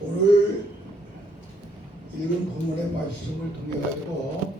오늘 읽은 본문의 말씀을 통해 가지고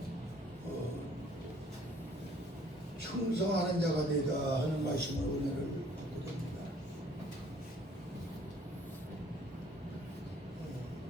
충성하는 자가 되자 하는 말씀을 은혜를 받게 됩니다.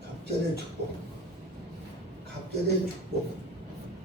갑절의 축복, 갑절의 축복,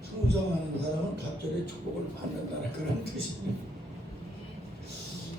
충성하는 사람은 갑절의 축복을 받는다는 그런 뜻입니다.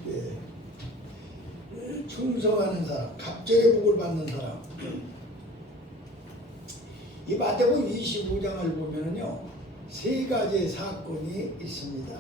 예. 충성하는 사람, 갑절의 복을 받는 사람. 이 마태복음 25장을 보면은요, 세 가지의 사건이 있습니다.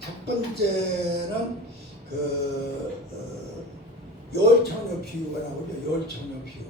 첫 번째는 열처녀 비유가 나오죠. 열처녀 비유.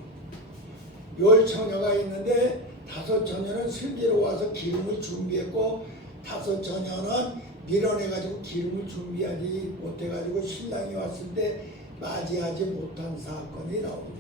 열처녀가 있는데 5처녀는 슬기로 와서 기름을 준비했고 5처녀는 밀어내가지고 기름을 준비하지 못해가지고 신랑이 왔을 때 맞이하지 못한 사건이 나옵니다.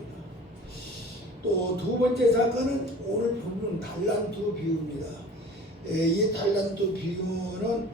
또 두 번째 사건은 오늘 본문 달란트 비유입니다. 이 달란트 비유는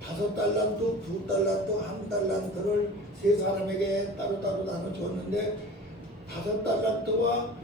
5달란트, 2달란트, 1달란트를 세 사람에게 따로따로 나눠줬는데 5달란트와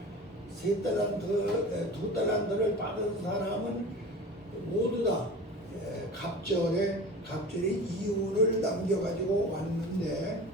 3달란트, 2달란트를 받은 사람은 모두 다 갑절의 이윤을 남겨가지고 왔는데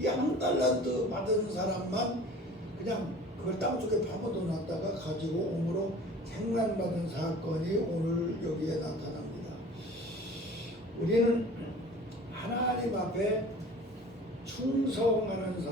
이 1달란트 받은 사람만 그냥 그걸 땅속에 파묻어 놨다가 가지고 오므로 생난받은 사건이 오늘 여기에 나타납니다. 우리는 하나님 앞에 충성하는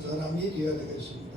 사람이 되어야 되겠습니다.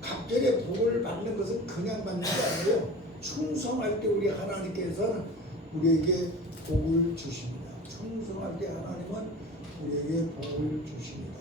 갑절의 복을 받는 것은 그냥 받는 게 아니에요. 충성할 때 우리 하나님께서는 우리에게 복을 주십니다. 충성할 때 하나님은 우리에게 복을 주십니다.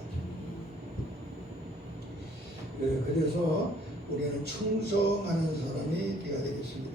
그래서 우리는 충성하는 사람이 되어야 되겠습니다.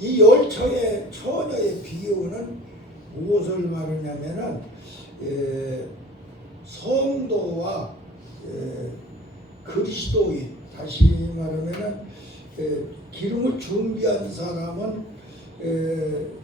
이 처녀의 비유는 무엇을 말하냐면은 성도와 그리스도인, 다시 말하면은 기름을 준비한 사람은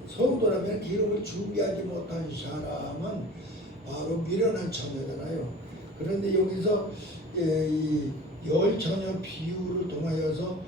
성도라면 기름을 준비하지 못한 사람은 바로 미련한 처녀잖아요. 그런데 여기서 이 열처녀 비유를 통하여서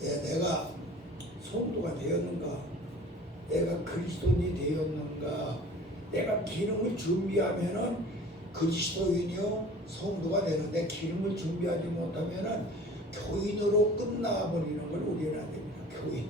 내가 성도가 되었는가, 내가 그리스도인이 되었는가, 내가 기름을 준비하면은 그리스도인이요 성도가 되는데 기름을 준비하지 못하면은 교인으로 끝나버리는 걸 우리는 안 됩니다. 교인.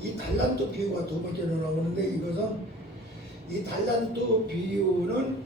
이 달란트 비유가 두 번째로 나오는데 이것은 이 달란트 비유는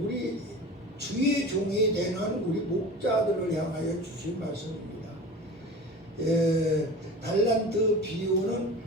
우리 주의 종이 되는 우리 목자들을 향하여 주신 말씀입니다. 달란트 비유는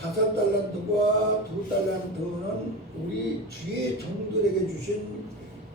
5달란트와 2달란트는 우리 주의 종들에게 주신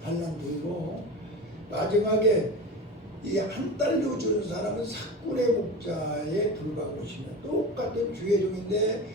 달란트이고 마지막에 이 1달러 주는 사람은 사꾼의 목자에 불과한 것이며 똑같은 주의 종인데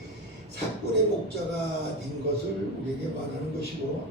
사꾼의 목자가 된 것을 우리에게 말하는 것이고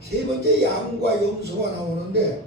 세 번째 양과 염소가 나오는데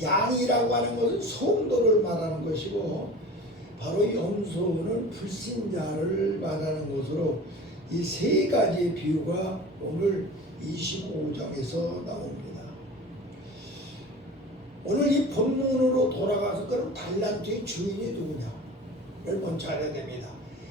양이라고 하는 것은 성도를 말하는 것이고 바로 염소는 불신자를 말하는 것으로 이 세 가지의 비유가 오늘 25장에서 나옵니다. 오늘 이 본문으로 돌아가서 그럼 달란트의 주인이 누구냐? 를 먼저 알아야 됩니다.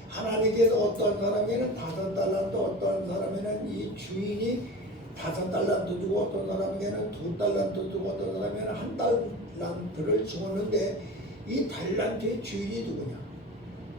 하나님께서 어떠한 사람에게는 5달란트, 어떠한 사람에게는 이 주인이 5달란트 주고 어떤 사람에게는 2달란트 주고 어떤 사람에게는 1달란트를 주었는데 이 달란트의 주인이 누구냐?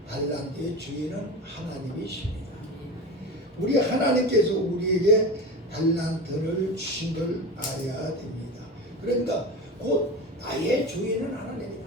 달란트의 주인은 하나님이십니다. 우리 하나님께서 우리에게 달란트를 주신 걸 알아야 됩니다. 그러니까 곧 나의 주인은 하나님이다.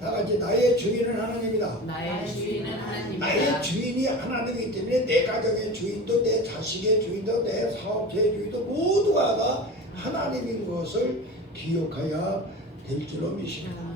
다 같이 나의 주인은 하나님이다. 나의 주인은 하나님이다. 나의 주인이 하나님이기 때문에 내 가정의 주인도 내 자식의 주인도 내 사업체의 주인도 모두가 다 하나님인 것을 기억해야 될 줄로 믿습니다.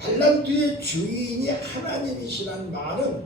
달란트의 주인이 하나님이시란 말은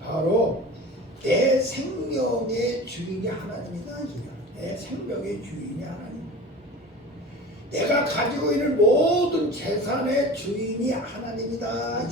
바로 내 생명의 주인이 하나님이다. 내 생명의 주인이 하나님. 내가 가지고 있는 모든 재산의 주인이 하나님이다.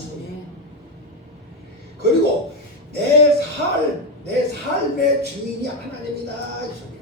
내 삶의 주인이 하나님이다 이 소리야.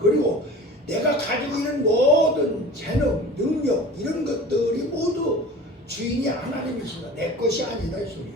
그리고 내가 가지고 있는 모든 재능, 능력 이런 것들이 모두 주인이 하나님이시다. 내 것이 아니다 이 소리야.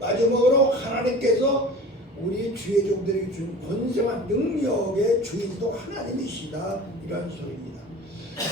마지막으로 하나님께서 우리 주의 종들에게 준 권세와 능력의 주인도 하나님이시다 이런 소리입니다.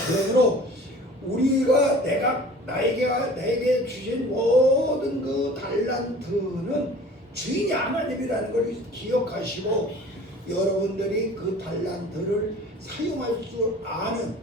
그러므로 우리가 나에게 주신 모든 그 달란트는 주인이 하나님이라는 걸 기억하시고 여러분들이 그 달란트를 사용할 수 아는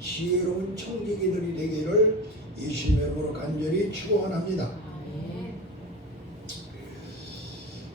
지혜로운 청지기들이 되기를 예수님의 이름으로 간절히 축원합니다.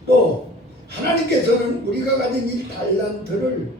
또 하나님께서는 우리가 가진 이 달란트를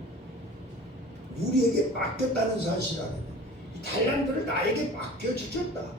우리에게 맡겼다는 사실 아닙니다. 이 달란트를 나에게 맡겨주셨다.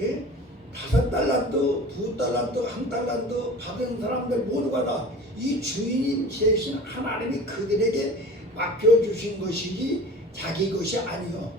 예? 5달란트, 2달란트, 1달란트 받은 사람들 모두가 다 이 주인인 대신 하나님이 그들에게 맡겨주신 것이지 자기 것이 아니요.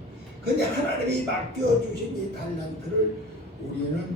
그런데 하나님이 맡겨주신 이 달란트를 우리는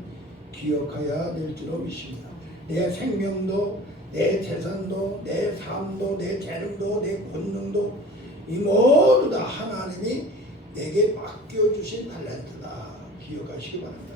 기억해야 될 줄로 믿습니다. 내 생명도, 내 재산도, 내 삶도, 내 재능도, 내 권능도 이 모두 다 하나님이 내게 맡겨주신 달란트다. 기억하시기 바랍니다.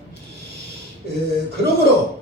그러므로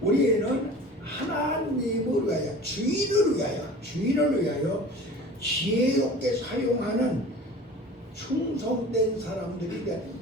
우리는 하나님을 위하여, 주인을 위하여 지혜롭게 사용하는 충성된 사람들이 되야 된다.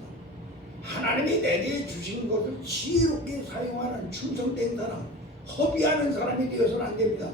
하나님이 내게 주신 것을 지혜롭게 사용하는 충성된 사람, 허비하는 사람이 되어서는 안 됩니다.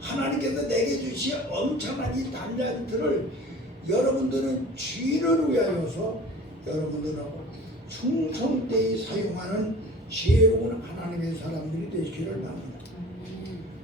하나님께서 내게 주신 엄청난 이 달란트를 여러분들은 주인을 위하여서 여러분들하고 충성되이 사용하는 지혜로운 하나님의 사람들이 되시기를 바랍니다.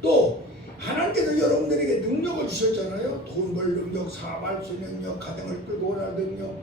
또 하나님께서 여러분들에게 능력을 주셨잖아요. 돈 벌 능력, 사업할 수 있는 능력, 가정을 끌고 갈 능력,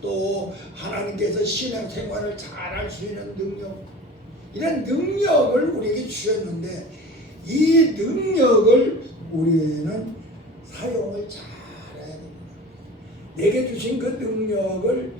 또 하나님께서 신앙생활을 잘할 수 있는 능력, 이런 능력을 우리에게 주셨는데 이 능력을 우리는 사용을 잘해야 됩니다. 내게 주신 그 능력을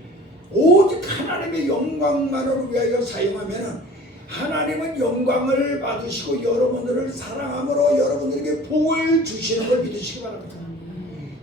오직 하나님의 영광만을 위하여 사용하면 하나님은 영광을 받으시고 여러분들을 사랑함으로 여러분들에게 복을 주시는 걸 믿으시기 바랍니다.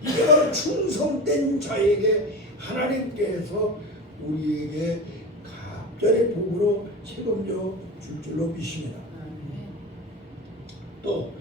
이게 바로 충성된 자에게 하나님께서 우리에게 갑절의 복으로 책임져 줄 줄로 믿습니다. 또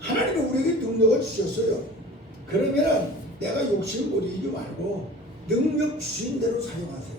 하나님은 우리에게 능력을 주셨어요. 그러면 내가 욕심 부리지 말고 능력 주신 대로 사용하세요.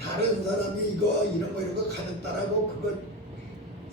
다른 사람이 이런 거 가졌다라고 그거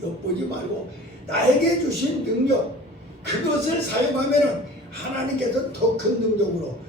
엿보지 말고 나에게 주신 능력 그것을 사용하면은 하나님께서 더 큰 능력으로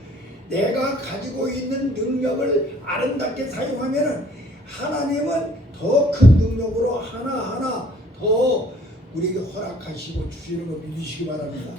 내가 가지고 있는 능력을 아름답게 사용하면은 하나님은 더 큰 능력으로 하나하나 더 우리에게 허락하시고 주시는 걸 믿으시기 바랍니다.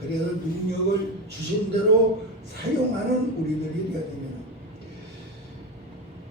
그래서 능력을 주신 대로 사용하는 우리들이 되어야 됩니다.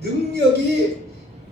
능력이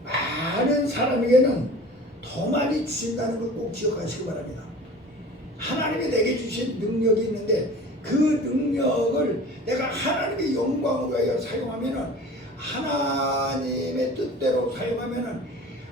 많은 사람에게는 더 많이 주신다는 걸 꼭 기억하시기 바랍니다. 하나님이 내게 주신 능력이 있는데 그 능력을 내가 하나님의 영광을 위하여 사용하면은 하나님의 뜻대로 사용하면은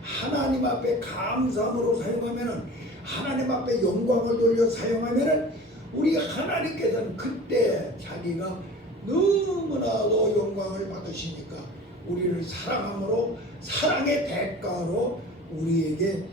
하나님 앞에 감사함으로 사용하면은 하나님 앞에 영광을 돌려 사용하면은 우리 하나님께서는 그때 자기가 너무나도 영광을 받으시니까 우리를 사랑함으로 사랑의 대가로 우리에게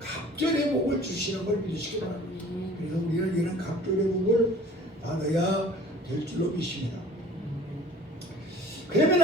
갑절의 복을 주시는 걸 믿으시기 바랍니다. 그래서 우리는 이런 갑절의 복을 받아야 될 줄로 믿습니다. 그러면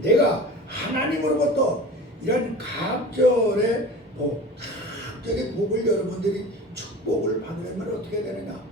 내가 하나님으로부터 이런 갑절의 복을 여러분들이 축복을 받으려면 어떻게 되느냐?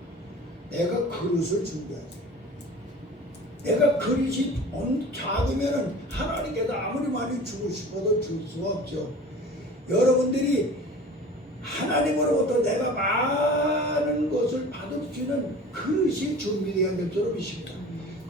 내가 그릇을 준비하세요. 내가 그릇이 작으면 하나님께서 아무리 많이 주고 싶어도 줄 수가 없죠. 여러분들이 하나님으로부터 내가 많은 것을 받을 수 있는 그릇이 준비되어야 될 줄로 믿습니다.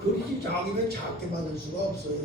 그릇이 작으면 작게 받을 수가 없어요.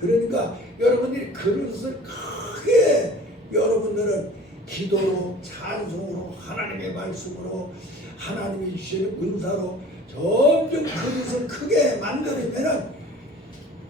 그러니까 여러분들이 그릇을 크게 여러분들은 기도로 찬송으로 하나님의 말씀으로 하나님이 주시는 은사로 점점 그릇을 크게 만들면은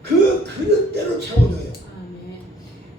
그 그릇대로 채워져요.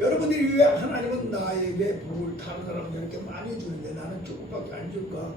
여러분들이 왜 하나님은 나에게 복을 다른 사람은 이렇게 많이 주는데 나는 조금밖에 안 줄까?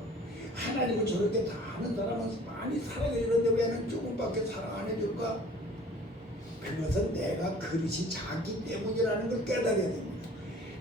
하나님은 저렇게 다른 사람은 많이 사랑해 주는데 왜 나는 조금밖에 사랑 안 해줄까? 그것은 내가 그릇이 작기 때문이라는 걸 깨달아야 됩니다.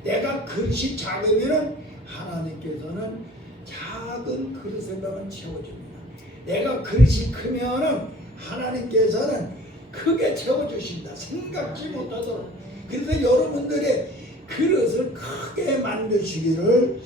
내가 그릇이 작으면 하나님께서는 작은 그릇에만 채워줍니다. 내가 그릇이 크면 하나님께서는 크게 채워주신다. 생각지 못하도록. 그래서 여러분들의 그릇을 크게 만드시기를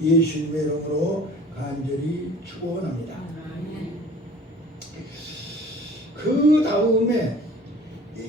예수님의 이름으로 간절히 축원합니다. 그 다음에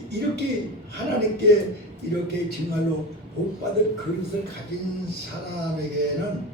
이렇게 하나님께 이렇게 정말로 복받을 그릇을 가진 사람에게는,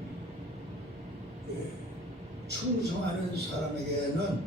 충성하는 사람에게는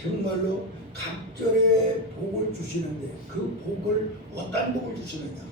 정말로 각절의 복을 주시는데, 그 복을 어떤 복을 주시느냐?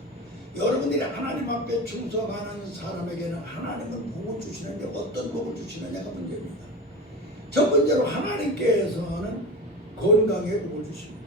여러분들이 하나님 앞에 충성하는 사람에게는 하나님은 복을 주시는데 어떤 복을 주시느냐가 문제입니다. 첫 번째로 하나님께서는 건강의 복을 주십니다.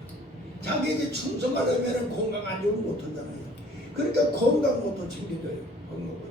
자기에게 충성하려면 건강 안 좋으면 못하잖아요. 그러니까 건강부터 챙겨줘요. 건강부터.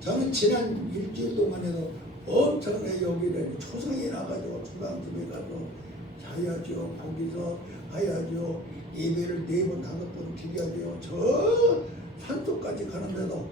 저는 지난 일주일 동안에도 엄청나게 여기를 초상에 나가지고 초상집에 가서 자야죠. 거기서 하야죠. 예배를 4번 5번 드려야죠. 저 산속까지 가는데도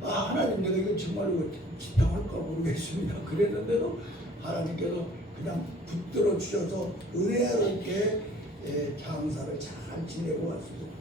하나님 내가 이거 정말로 지당할까 모르겠습니다. 그랬는데도 하나님께서 그냥 붙들어 주셔서 은혜롭게 장사를 잘 지내고 왔습니다.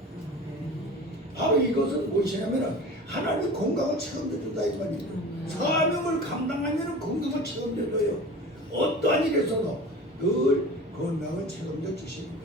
바로 이것은 무엇이냐면 하나님이 건강을 책임져준다 이 말이에요. 사명을 감당하면 건강을 책임져줘요. 어떠한 일에서도 늘 건강을 책임져 주십니다.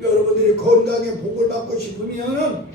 여러분들이 건강의 복을 받고 싶으면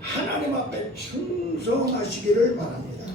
하나님 앞에 충성하시기를 바랍니다.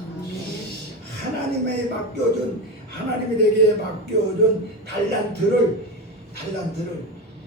하나님의 맡겨준, 하나님이 내게 맡겨준 달란트를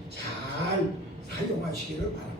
잘 사용하시기를 바랍니다.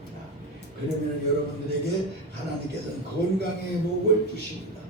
그러면 여러분들에게 하나님께서는 건강의 복을 주십니다.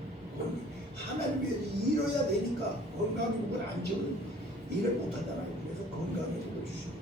하나님 위해서 일어야 되니까 건강의 복을 안 주면 일을 못하잖아요. 그래서 건강의 복을 주십니다.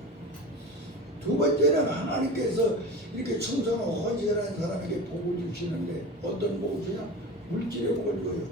두 번째는 하나님께서 이렇게 충성하고 헌신하는 사람에게 복을 주시는데 어떤 복을 주냐? 물질의 복을 줘요.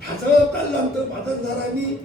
5달란트 받은 사람이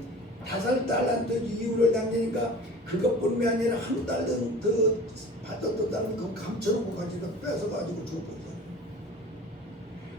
5달란트 이유를 당기니까 그것뿐만 아니라 1달란트 받았던 사람은 그거 감춰놓고 가지고 뺏어가지고 줬거든요.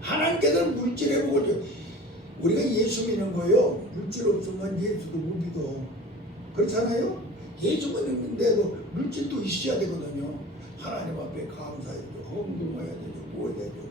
하나님께서는 물질의 복을 줘요. 우리가 예수 믿는 거요. 물질 없으면 예수도 못 믿어. 그렇잖아요? 예수 믿는데도 물질도 있어야 되거든요. 하나님 앞에 감사해야죠. 헌금해야 되죠. 뭐 해야 되죠.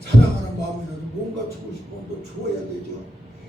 사랑하는 마음이라도 뭔가 주고 싶으면 또 줘야 되죠.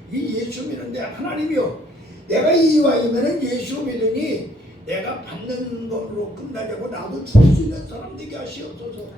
이 예수 믿는데 하나님이요. 내가 이와이면은 예수 믿으니 내가 받는 걸로 끝나자고 나도 줄 수 있는 사람 되게 하시옵소서.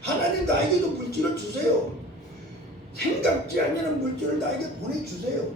하나님 나에게도 물질을 주세요. 생각지 않는 물질을 나에게 보내주세요.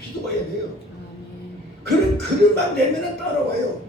기도해야 돼요. 그런 그릇만 내면은 따라와요.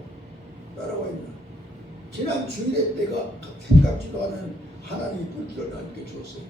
지난 주일에 내가 생각지도 않은 하나님이 물질을 나에게 줬어요.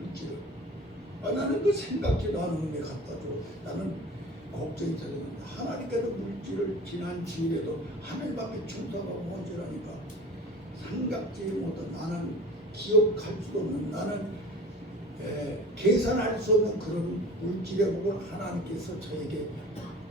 물질을. 나는 그 생각지도 않은 은혜 갖다 줘. 나는 걱정이 되는데 하나님께서 물질을 지난 주일에도 하나님 앞에 충성하고 헌신하니까 생각지 못한, 나는 기억할 수도 없는, 나는 계산할 수 없는 그런 물질의 복을 하나님께서 저에게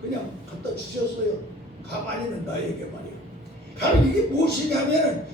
그냥 갖다 주셨어요. 가만히는 나에게 말이에요. 바로 이게 무엇이냐면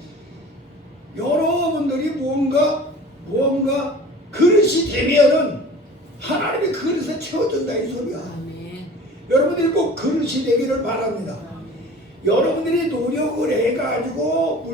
여러분들이 무언가 그릇이 되면은 하나님이 그릇에 채워준다 이 소리야. 여러분들이 꼭 그릇이 되기를 바랍니다. 여러분들이 노력을 해가지고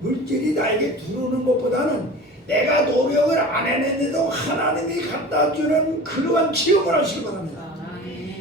물질이 나에게 들어오는 것보다는 내가 노력을 안 해냈는데도 하나님이 갖다 주는 그러한 체험을 하시기 바랍니다.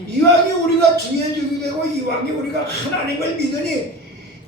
이왕이 우리가 주의 종이 되고 이왕이 우리가 하나님을 믿으니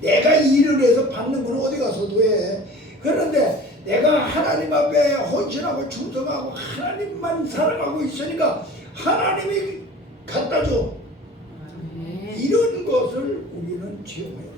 내가 일을 해서 받는 건 어디 가서도 해. 그런데 내가 하나님 앞에 헌신하고 충성하고 하나님만 사랑하고 있으니까 하나님이 갖다 줘. 이런 것을 우리는 체험해요.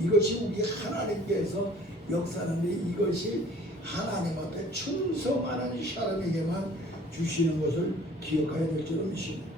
이것이 우리 하나님께서 역사하는데 이것이 하나님 앞에 충성하는 사람에게만 주시는 것을 기억해야 될 줄을 믿습니다.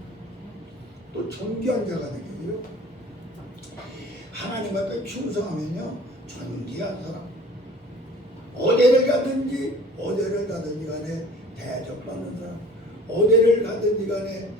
또 존귀한 자가 되겠고요. 하나님 앞에 충성하면요 존귀한 사람, 어디를 가든지 간에 대접받는 사람, 어디를 가든지 간에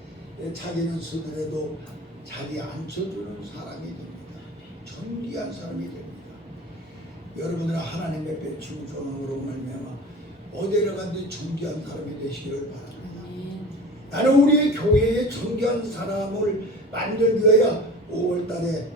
자기는 쓰더라도 자기 앉혀주는 사람이 됩니다. 존귀한 사람이 됩니다. 여러분들은 하나님 앞에 충성함으로 말미암아 어디를 가든지 존귀한 사람이 되시기를 바랍니다. 나는 우리 교회에 존귀한 사람을 만들기 위하여 5월달에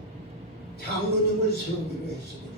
장로님을 세우기로 했습니다.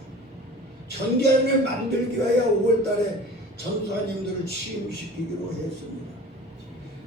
존귀한을 만들기 위하여 5월달에 전사님들을 취임시키기로 했습니다.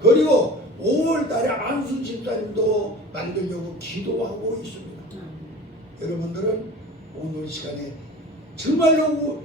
그리고 5월달에 안수 집사님도 만들려고 기도하고 있습니다. 여러분들은 오늘 시간에 정말로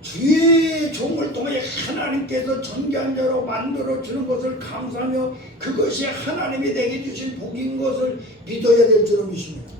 주의 종을 통해 하나님께서 존귀한 자로 만들어주는 것을 감사하며 그것이 하나님이 내게 주신 복인 것을 믿어야 될 줄로 믿습니다.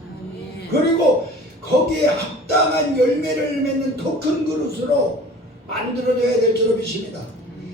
그리고 거기에 합당한 열매를 맺는 더 큰 그릇으로 만들어져야 될 줄로 믿습니다.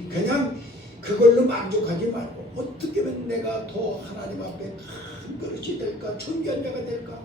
그냥 그걸로 만족하지 말고 어떻게 하면 내가 더 하나님 앞에 큰 그릇이 될까, 존귀한 자가 될까,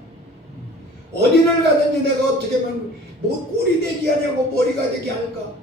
어디를 가든지 내가 어떻게 하면 뭐 꼴이 되지 않고 머리가 되게 할까,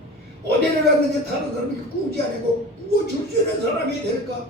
어디를 가든지 다른 사람이 꾸지 않고 꾸어줄 수 있는 사람이 될까,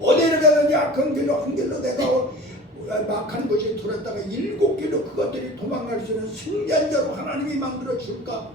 어디를 가든지 악한 길로 한 길로 내가 막한 것이 돌았다가 7길로 그것들이 도망갈 수 있는 승리한 자로 하나님이 만들어 줄까,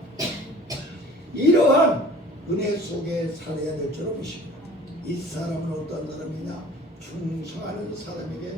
이러한 은혜 속에 살아야 될 줄로 믿습니다. 이 사람은 어떤 사람이냐, 충성하는 사람에게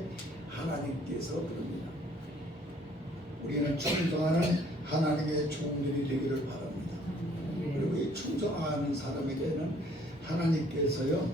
하나님께서 그럽니다. 우리는 충성하는 하나님의 종들이 되기를 바랍니다. 그리고 이 충성하는 사람에게는 하나님께서요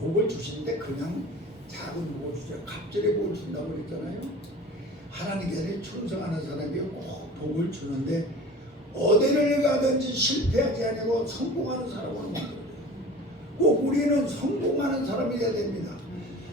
복을 주시는데 그냥 작은 복을 주죠. 갑절에 복을 준다고 그랬잖아요. 하나님께서 충성하는 사람에게 꼭 복을 주는데 어디를 가든지 실패하지 않고 성공하는 사람으로 만들어요. 꼭 우리는 성공하는 사람이 되어야 됩니다.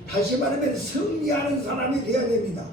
다시 말하면 승리하는 사람이 되어야 됩니다.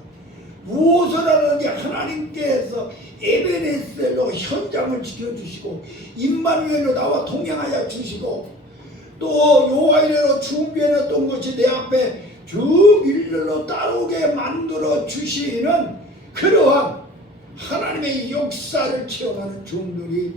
무엇을 하든지 하나님께서 에베네셀로 현장을 지켜주시고 임마누엘로 나와 동행하여 주시고 또 여호와이로 준비해놨던 것이 내 앞에 쭉 일렬로 따르게 만들어 주시는 그러한 하나님의 역사를 체험하는 종들이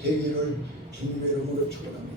되기를 주님의 이름으로 축원합니다.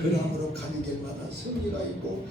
그러므로 가는 길마다 승리가 있고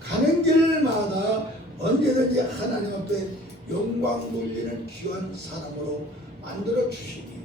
가는 길마다 언제든지 하나님 앞에 영광 돌리는 귀한 사람으로 만들어 주시니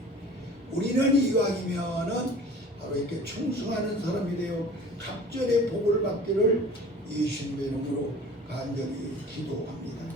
우리는 이왕이면은 바로 이렇게 충성하는 사람이 되어 갑절의 복을 받기를 예수님의 이름으로 간절히 기도합니다.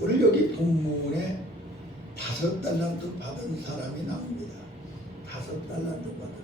오늘 여기 본문에 5달란트 받은 사람이 나옵니다. 5달란트 받은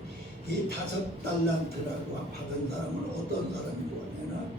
이 5달란트라고 받은 사람은 어떤 사람이고 하면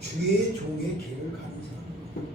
주의 종의 길을 가는 사람,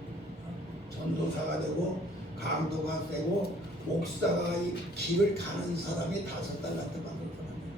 전도사가 되고 강도가 되고 목사가 이 길을 가는 사람이 5달란트 받은 사람이에요.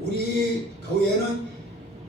우리 교회는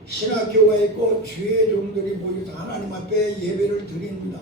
신학교가 있고 주의 종들이 모여서 하나님 앞에 예배를 드립니다.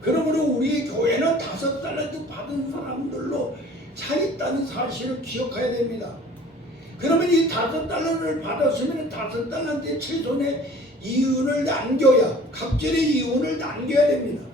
그러므로 우리 교회는 5달란트 받은 사람들로 차 있다는 사실을 기억해야 됩니다. 그러면 이 5달란트를 받았으면 5달란트의 최소한의 이윤을 남겨야, 갑절의 이윤을 남겨야 됩니다.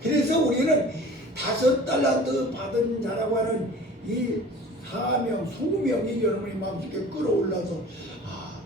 그래서 우리는 5달란트 받은 자라고 하는 이 사명, 소명이 여러분의 마음속에 끌어올라서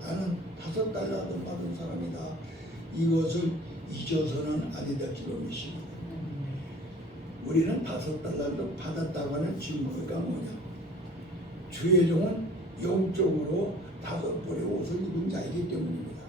나는 5달란트 받은 사람이다. 이것을 잊어서는 아니 될 줄로 믿습니다. 우리는 5달란트 받았다고 하는 증거가 뭐냐? 주의 종은 영적으로 5벌의 옷을 입은 자이기 때문입니다.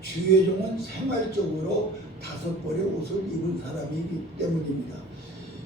주의 종은 생활적으로 5벌의 옷을 입은 사람이기 때문입니다.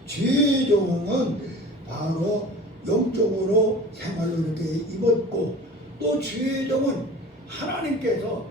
주의 종은 바로 영적으로 생활로 이렇게 입었고 또 주의 종은 하나님께서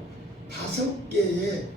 5개의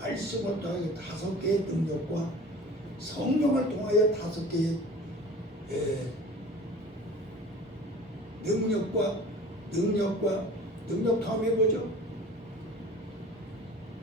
말씀을 통하여 5개의 능력과 성령을 통하여 5개의 능력 다음에 뭐죠?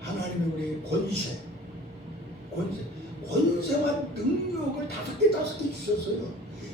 하나님의 우리 권세와 능력을 5개 주셨어요.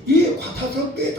이 5개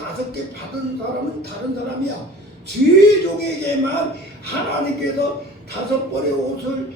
받은 사람은 다른 사람이야. 주의 종에게만 하나님께서 5벌의 옷을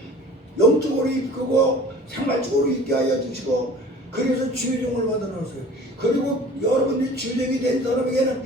영적으로 이끌고 생활적으로 있게 하여 주시고, 그래서 주의종을 받아 놓으세요. 그리고 여러분들이 주의종이 된 사람에게는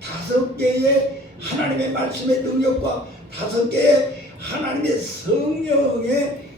5개의 하나님의 말씀의 능력과 5개의 하나님의 성령의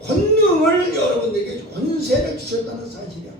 권능을 여러분들에게 권세를 주셨다는 사실이야.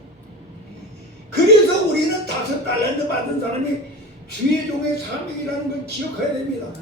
그래서 우리는 5달란트 받은 사람이 주의 종의 사명이라는 걸 기억해야 됩니다.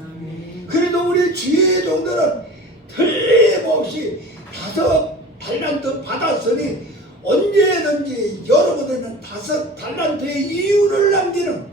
그래도 우리 주의 종들은 틀림없이 5달란트 받았으니 언제든지 여러분들은 5달란트의 이유를 남기는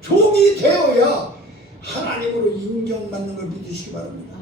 종이 되어야 하나님으로 인정받는 걸 믿으시기 바랍니다.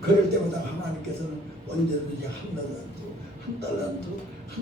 그럴 때마다 하나님께서는 언제든지 한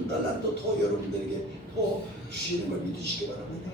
달란트 더 여러분들에게 더 주시는 걸 믿으시기 바랍니다.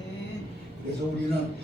그래서 우리는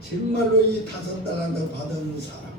정말로 이 5달란트 받은 사람,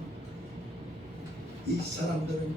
이 사람들은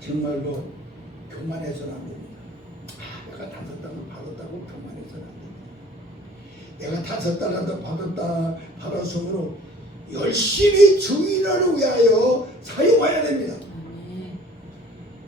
정말로 교만해서는 안 됩니다. 내가 5달란트 받았다고 교만해서는 안 됩니다. 내가 5달란트 받았으므로 열심히 주인을 위하여 사용해야 됩니다.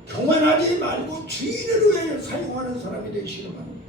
교만하지 말고 주인을 위하여 사용하는 사람이 되시기 바랍니다.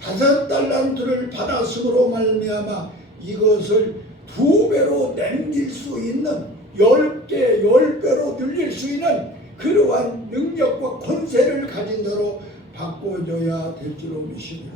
5달란트를 받았으므로 말미암아 이것을 2배로 남길 수 있는 10배로 늘릴 수 있는 그러한 능력과 권세를 가진 자로 바꿔줘야 될 줄로 믿습니다.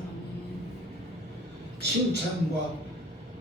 칭찬과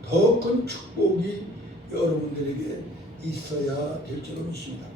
더 큰 축복이 여러분들에게 있어야 될 줄로 믿습니다.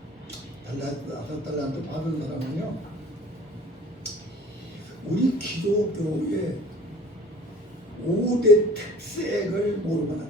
5달란트 받은 사람은요, 우리 기독교의 5대 특색을 모르면 안 돼요.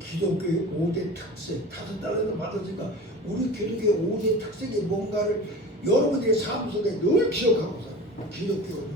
기독교의 5대 특색, 5달란트 받았으니까 우리 기독교의 5대 특색이 뭔가를 여러분들의 삶 속에 늘 기억하고 살아요. 기독교.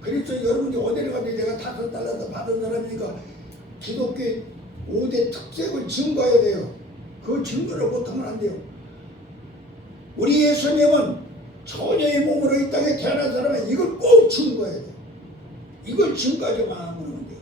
그래서 여러분들이 어디를 가든지 내가 5달란트 받은 사람이니까 기독교의 5대 특색을 증거해야 돼요. 그 증거를 못하면 안 돼요. 우리 예수님은 처녀의 몸으로 이 땅에 태어난 사람은 이걸 꼭 증거해야 돼요. 이걸 증거하지만 하면 안 돼요.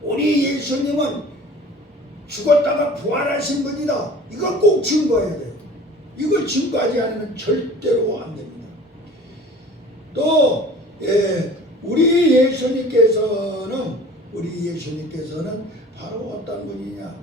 우리 예수님은 죽었다가 부활하신 분이다. 이걸 꼭 증거해야 돼요. 이걸 증거하지 않으면 절대로 안 됩니다. 또 우리 예수님께서는 바로 어떤 분이냐?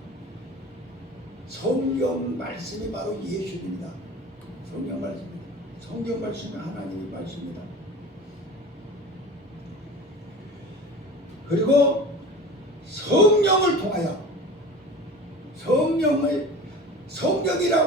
성경 말씀이 바로 예수입니다. 성경 말씀입니다. 성경 말씀이 하나님의 말씀입니다. 그리고 성령을 통하여 성령이라고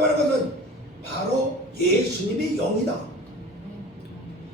하는 것은 바로 예수님의 영이다.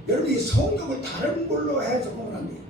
여러분, 이 성령을 다른 걸로 해석하면 안 돼요.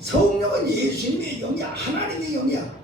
성령은 예수님의 영이야. 하나님의 영이야.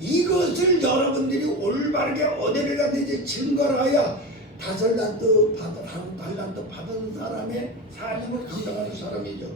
이것을 여러분들이 올바르게 어디를 가든지 증거를 하여 5달란트 받은 사람의 삶을 감당하는 사람이죠.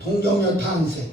동정녀 탄생,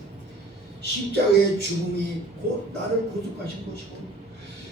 십자가의 죽음이 곧 나를 구속하신 것이고,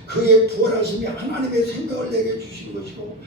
그의 부활하심이 하나님의 생명을 내게 주신 것이고,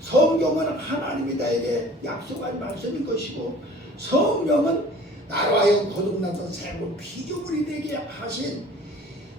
성경은 하나님이 나에게 약속한 말씀인 것이고, 성령은 나로 하여금 거듭나서 새로운 피조물이 되게 하신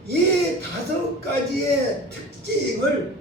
이 5가지의 특징을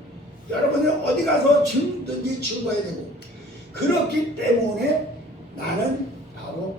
여러분은 어디 가서 증든지 증거해야 되고, 그렇기 때문에 나는 바로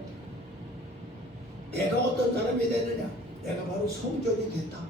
내가 어떤 사람이 되느냐? 내가 바로 성전이 됐다.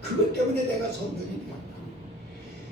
그것 때문에 내가 성전이 되었다.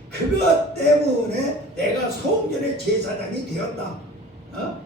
그것 때문에 내가 성전의 제사장이 되었다.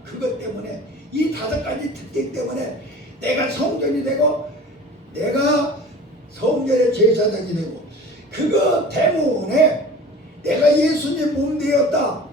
그것 때문에 이 5가지 특징 때문에 내가 성전이 되고 내가 성전의 제사장이 되고, 그것 때문에 내가 예수님 몸 되었다.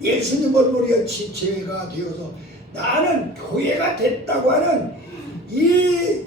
예수님 얼굴이 지체가 되어서 나는 교회가 됐다고 하는 이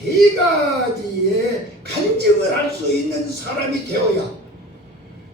3가지의 간증을 할 수 있는 사람이 되어야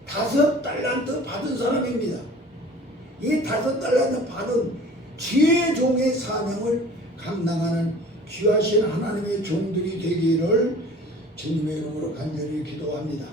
5달란트 받은 사람입니다. 이 5달란트 받은 주의 종의 사명을 감당하는 귀하신 하나님의 종들이 되기를 주님의 이름으로 간절히 기도합니다.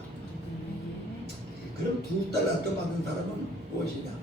그럼 2달란트 받은 사람은 무엇이냐?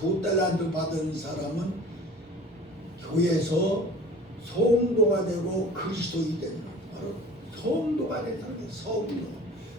2달란트 받은 사람은 교회에서 성도가 되고 그리스도인이 되는, 바로 성도가 된 사람이에요. 성도.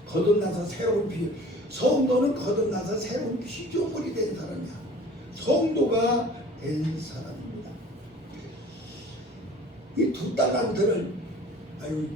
거듭나서 새로운 피. 성도는 거듭나서 새로운 피조물이 된 사람이야. 성도가 된 사람입니다. 이 2달란트를 아유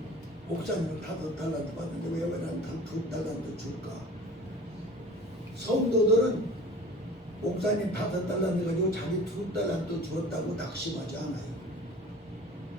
목사님은 5달란트 받는데 왜 나는 2달란트 줄까? 성도들은 목사님 5달란트 가지고 자기 2달란트 주었다고 낙심하지 않아요.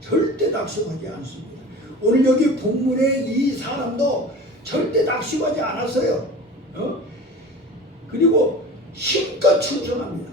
절대 낙심하지 않습니다. 오늘 여기 본문에 이 사람도 절대 낙심하지 않았어요. 그리고 힘껏 충성합니다.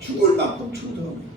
죽을 만큼 충성합니다.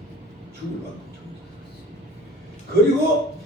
죽을 만큼 충성합니다. 그리고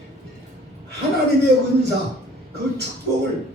하나님의 은사, 그 축복을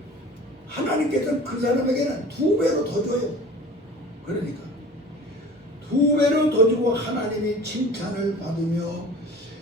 하나님께서 그 사람에게는 2배로 더 줘요. 그러니까 2배로 더 주고 하나님이 칭찬을 받으며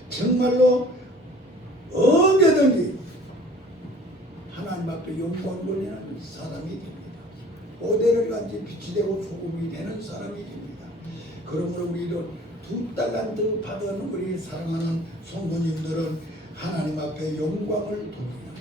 정말로 언제든지 하나님 앞에 영광 돌리는 사람이 됩니다. 오대를 간지 빛이 되고 소금이 되는 사람이 됩니다. 그러므로 우리도 2달란트 받은 우리 사랑하는 성도님들은 하나님 앞에 영광을 돌리는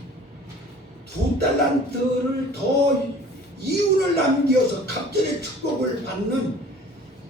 2달란트를 더 이윤을 남겨서 갑절의 축복을 받는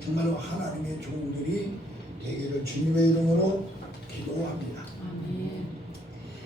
정말로 하나님의 종들이 되기를 주님의 이름으로 기도합니다. 아멘.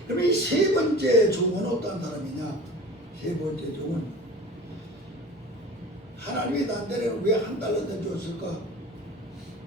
그럼 이 3번째 종은 어떤 사람이냐? 3번째 종은 하나님이 나한테 왜 1달란트 줬을까?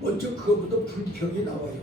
먼저 그것부터 불평이 나와요.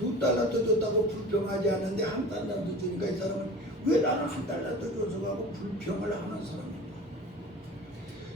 2달란트 줬다고 불평하지 않는데 1달란트 주니까 이 사람은 왜 나는 1달란트 줘서 하고 불평을 하는 사람입니다.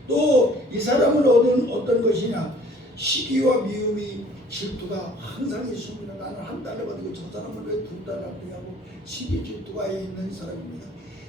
또 이 사람은 어떤 것이냐? 시기와 미움이 질투가 항상 있습니다. 나는 1달러 받고 저 사람은 왜 2달러 하고 시기 질투가 있는 사람입니다.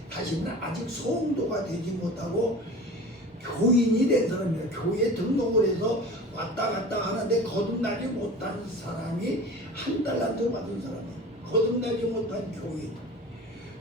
다시는 아직 성도가 되지 못하고 교인이 된 사람입니다. 교회에 등록을 해서 왔다 갔다 하는데 거듭나지 못한 사람이 1달란트 받은 사람이에요. 거듭나지 못한 교인.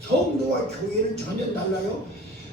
성도와 교인은 전혀 달라요.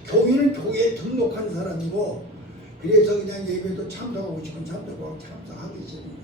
교인은 교회에 등록한 사람이고 그래서 그냥 예배도 참석하고 싶으면 참석하고 참석하기 싫은 거예요.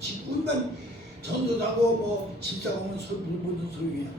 직분만 전도하고 뭐 집사하면 무슨 소용이야.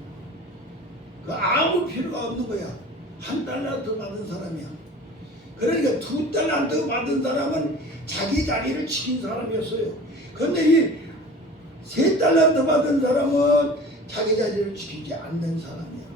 그 아무 필요가 없는 거야. 1달란트 받은 사람이야. 그러니까 2달란트 받은 사람은 자기 자리를 지킨 사람이었어요. 그런데 이 3달란트 받은 사람은 자기 자리를 지키지 않는 사람이야.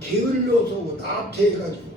게을러서 나태해가지고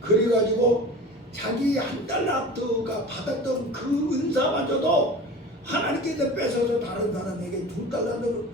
그래가지고 자기 1달란트가 받았던 그 은사마저도 하나님께서 뺏어서 다른 사람에게 2달란트,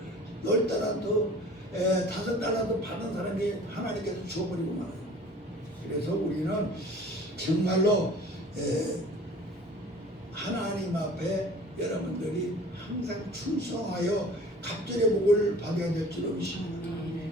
10달란트, 5달란트 받은 사람이 하나님께서 주어버리고 말아요. 그래서 우리는 정말로 하나님 앞에 여러분들이 항상 충성하여 갑절의 복을 받아야 될 줄 믿습니다.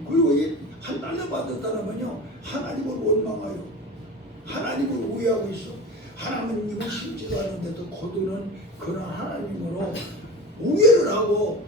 그리고 이 1달러 받은 사람은요 하나님을 원망하여 하나님을 오해하고 있어. 하나님은 심지도 않은데도 거두는 그런 하나님으로 오해를 하고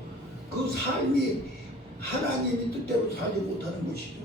그 삶이 하나님이 뜻대로 살지 못하는 것이죠.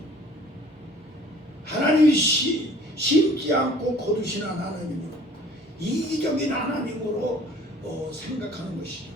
하나님이 심지 않고 거두시는 하나님으로 이기적인 하나님으로 생각하는 것이죠.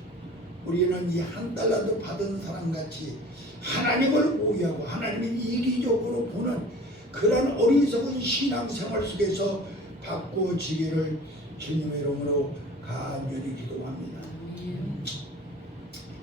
우리는 이 1달러도 받은 사람같이 하나님을 오해하고 하나님을 이기적으로 보는 그런 어리석은 신앙생활 속에서 바꿔지기를 주님의 이름으로 간절히 기도합니다.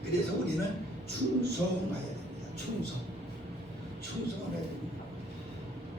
그래서 우리는 충성해야 됩니다. 충성을 해야 됩니다.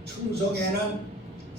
충성에는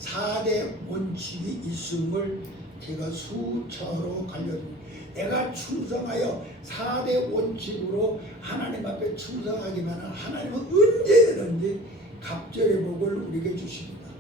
4대 원칙이 있음을 제가 수차로 알려줍니다. 내가 충성하여 4대 원칙으로 하나님 앞에 충성하기만 하나님은 언제든지 갑절의 복을 우리에게 주십니다.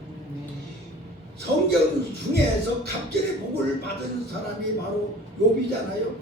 성경 중에서 갑절의 복을 받은 사람이 바로 욥이잖아요.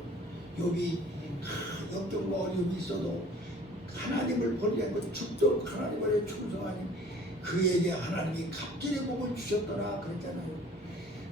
욥이 역경과 어려움이 있어도 하나님을 버리지 않고 죽도록 하나님을 충성하니 그에게 하나님이 갑절의 복을 주셨더라 그랬잖아요.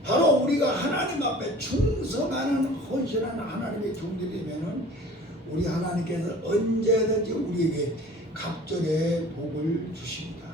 바로 우리가 하나님 앞에 충성하는 헌신한 하나님의 종들이 되면은 우리 하나님께서 언제든지 우리에게 갑절의 복을 주십니다.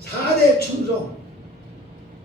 4대 충성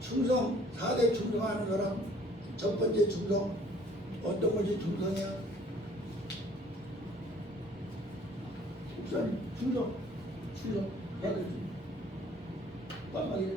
4대 충성하는 사람 첫 번째 충성 어떤 것이 충성이야? 목사님 충성 해야 되지. 깜빡이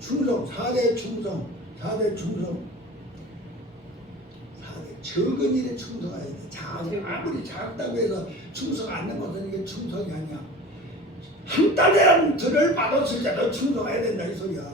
충성, 4대 충성, 4대 충성. 4대 적은 일에 충성해야 돼. 아무리 작다고 해서 충성 안 하는 것은 이게 충성이 아니야. 한 달란트를 받았을 때도 충성해야 된다 이 소리야.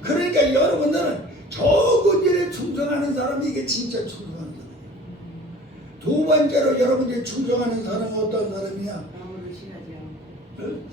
그러니까 여러분들은 적은 일에 충성하는 사람이 이게 진짜 충성하는 사람이야. 두 번째로 여러분들이 충성하는 사람은 어떤 사람이냐?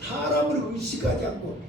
사람을 의식하지 않고,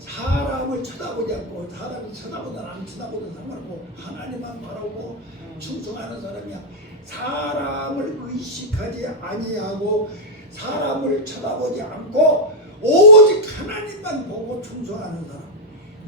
사람을 쳐다보지 않고, 사람이 쳐다보든 안 쳐다보든 상관없고 하나님만 바라보고 충성하는 사람이야. 사람을 의식하지 아니하고 사람을 쳐다보지 않고 오직 하나님만 보고 충성하는 사람.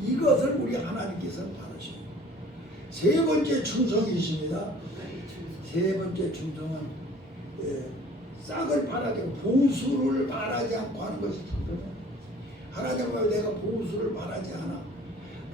이것을 우리 하나님께서는 바라시고, 세 번째 충성이 있습니다. 세 번째 충성은 싹을 바라지 않고 보수를 바라지 않고 하는 것이 충성이야. 하나님은 내가 보수를 바라지 않아.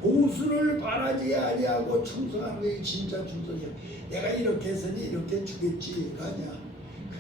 보수를 바라지 아니하고 충성하는 것이 진짜 충성이야. 내가 이렇게 했으니 이렇게 주겠지가 아니야.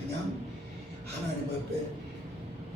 그냥 하나님 앞에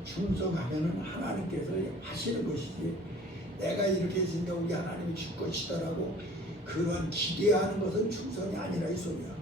충성하면은 하나님께서 하시는 것이지, 내가 이렇게 했으니까 우리 하나님이 줄 것이다라고 그런 기대하는 것은 충성이 아니라 이 소리야.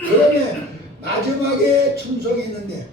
그러면 마지막에 충성이 있는데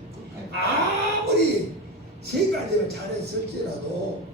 아무리 세 가지를 잘했을지라도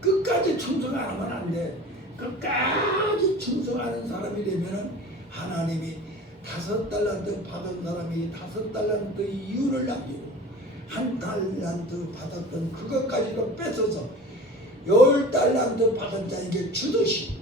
끝까지 충성 안 하면 안 돼. 끝까지 충성하는 사람이 되면은 하나님이 5달란트 받은 사람이 5달란트 이유를 남기고 1달란트 받았던 그것까지도 뺏어서 10달란트 받은 자에게 주듯이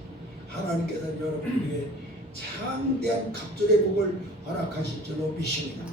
하나님께서 여러분에게 창대한 갑절의 복을 허락하실 줄로 믿습니다.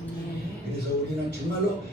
그래서 우리는 정말로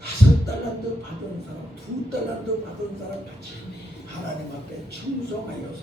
5달란트 받은 사람, 2달란트 받은 사람 같이 하나님 앞에 충성하여서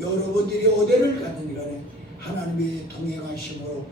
여러분들이 어디를 가든 간에 하나님의 동행하심으로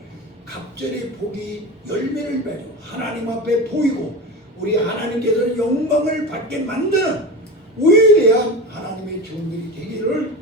갑절의 복이 열매를 맺어 하나님 앞에 보이고 우리 하나님께서는 영광을 받게 만드는 위대한 하나님의 종들이 되기를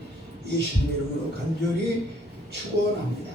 예수님의 이름으로 간절히 축원합니다.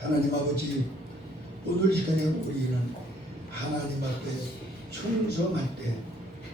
하나님 아버지, 오늘 시간에 우리는 하나님 앞에 충성할 때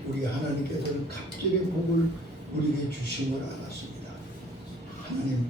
우리 하나님께서는 갑절의 복을 우리에게 주심을 알았습니다. 하나님,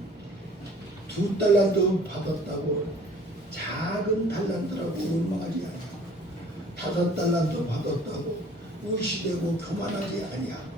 2달란트 받았다고 작은 달란트라고 원망하지 않고 5달란트 받았다고 무시되고 교만하지 아니하고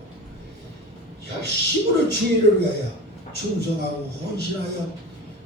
열심으로 주의를 위하여 충성하고 헌신하여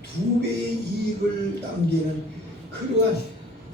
2배의 이익을 남기는 그러한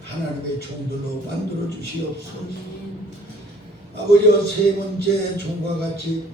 하나님의 종들로 만들어 주시옵소서. 아버지와 세 번째 종과 같이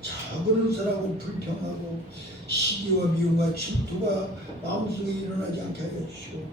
적은 사람은 불평하고 시기와 미움과 질투가 마음속에 일어나지 않게 하여 주시고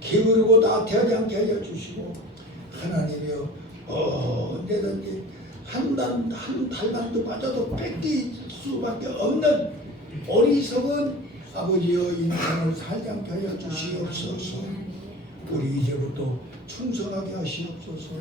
게으르고 나태하지 않게 하여 주시고 하나님이여 언제든지 한 달란트 맞아도 뺏길 수밖에 없는 어리석은 아버지여 인생을 살지 않게 하여 주시옵소서. 우리 이제부터 충성하게 하시옵소서.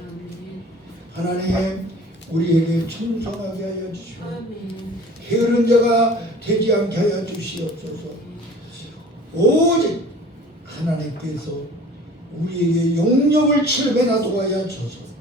하나님, 우리에게 충성하게 하여 주시오. 게으른 자가 되지 않게 하여 주시옵소서. 오직 하나님께서 우리에게 용력을 7배나 도와야 주소서.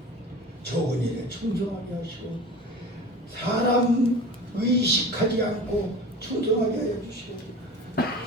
적은 일에 충성하게 하시고 사람 의식하지 않고 충성하게 하여 주시고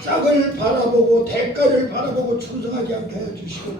짝을 바라보고 대가를 바라보고 충성하지 않게 하여 주시고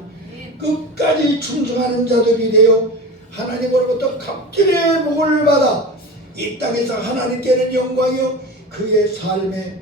끝까지 충성하는 자들이 되어 하나님으로부터 갑절의 복을 받아 이 땅에서 하나님께는 영광이요 그의 삶에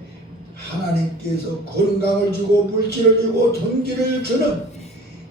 하나님께서 건강을 주고 물질을 주고 존귀를 주는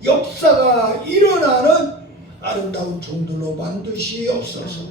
역사가 일어나는 아름다운 종들로 만드시옵소서.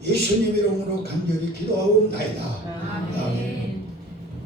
예수님 이름으로 간절히 기도하옵나이다. 아멘.